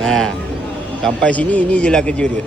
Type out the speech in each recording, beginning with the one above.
Nah, sampai sini ini je lah kerja dia.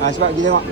Sebab kita tengok.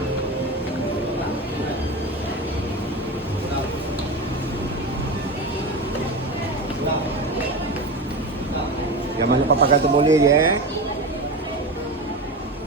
Yang mana papa kata boleh je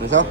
Masuk?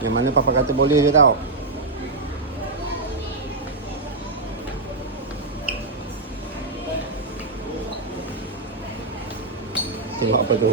Yang mana papa kata boleh je tau. Tengok apa tu.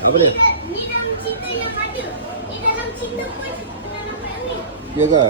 Apa dia? Ni dalam cerita yang ada. Ni dalam cerita pun dalam ni. Ya ke?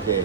Okey.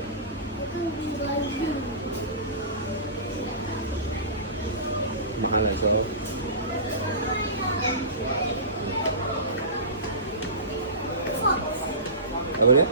Mahal lah so. Fox. Apa dia?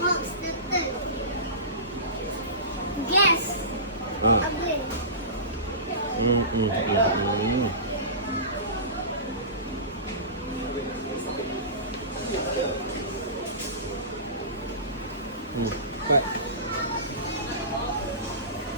Fox turtle. Gas. Ugly.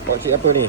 Kau cik apa ni?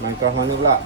Minecraft mana pula?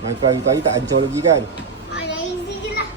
Minecraft yang tadi tak hancur lagi kan? Yang easy je lah.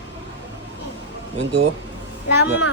Yang tu? Lama.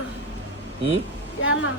Lama.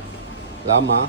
Lama?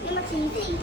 Ni macam easy.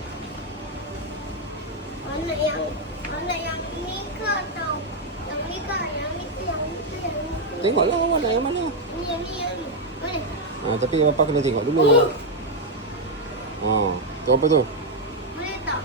Mana yang ni ke atau yang ni ke? Yang ni ke? Yang ni ke? Yang ni ke? Tengoklah awak nak yang mana. Yang ni. Boleh? Tapi bapak kena tengok dulu. Tu apa tu? Boleh tak?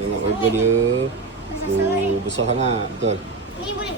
Tengok burger dia. Besar sangat, betul. Ni boleh?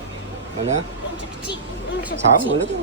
Mana? Macam kecil. Macam Sama kecil. lah tu.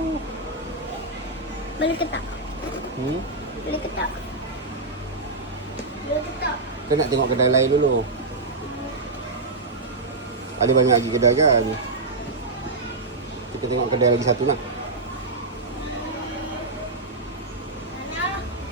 Boleh ke tak? Boleh ke tak? Boleh ke tak? Kita nak tengok kedai lain dulu. Ada banyak lagi kedai kan? Kita tengok kedai lagi satu lah.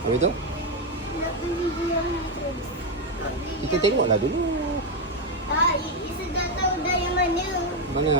Habis tu? Nak beli yang ni terus. Kita tengoklah dulu. Tak, Isa dah tahu dah yang mana. Mana?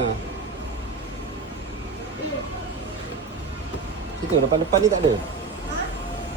Situ depan-depan ni tak ada?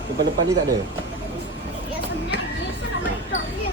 Depan-depan ni tak ada? Yang sebelah ni sama Minecraft je.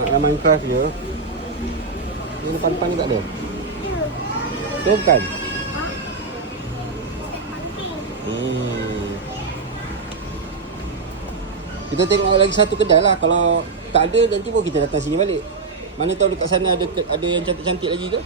Nak Minecraft je. Yang depan-depan ni tak ada? Ya. Tu bukan? Penting. Kita tengok lagi satu kedai lah. Kalau tak ada nanti pun kita datang sini balik. Mana tahu dekat sana ada yang cantik-cantik lagi ke?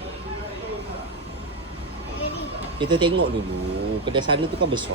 Jadi, Kita tengok dulu. Kedai sana tu kan besar.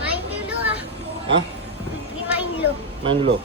main dulu lah. Hah? Pergi main dulu. Main dulu.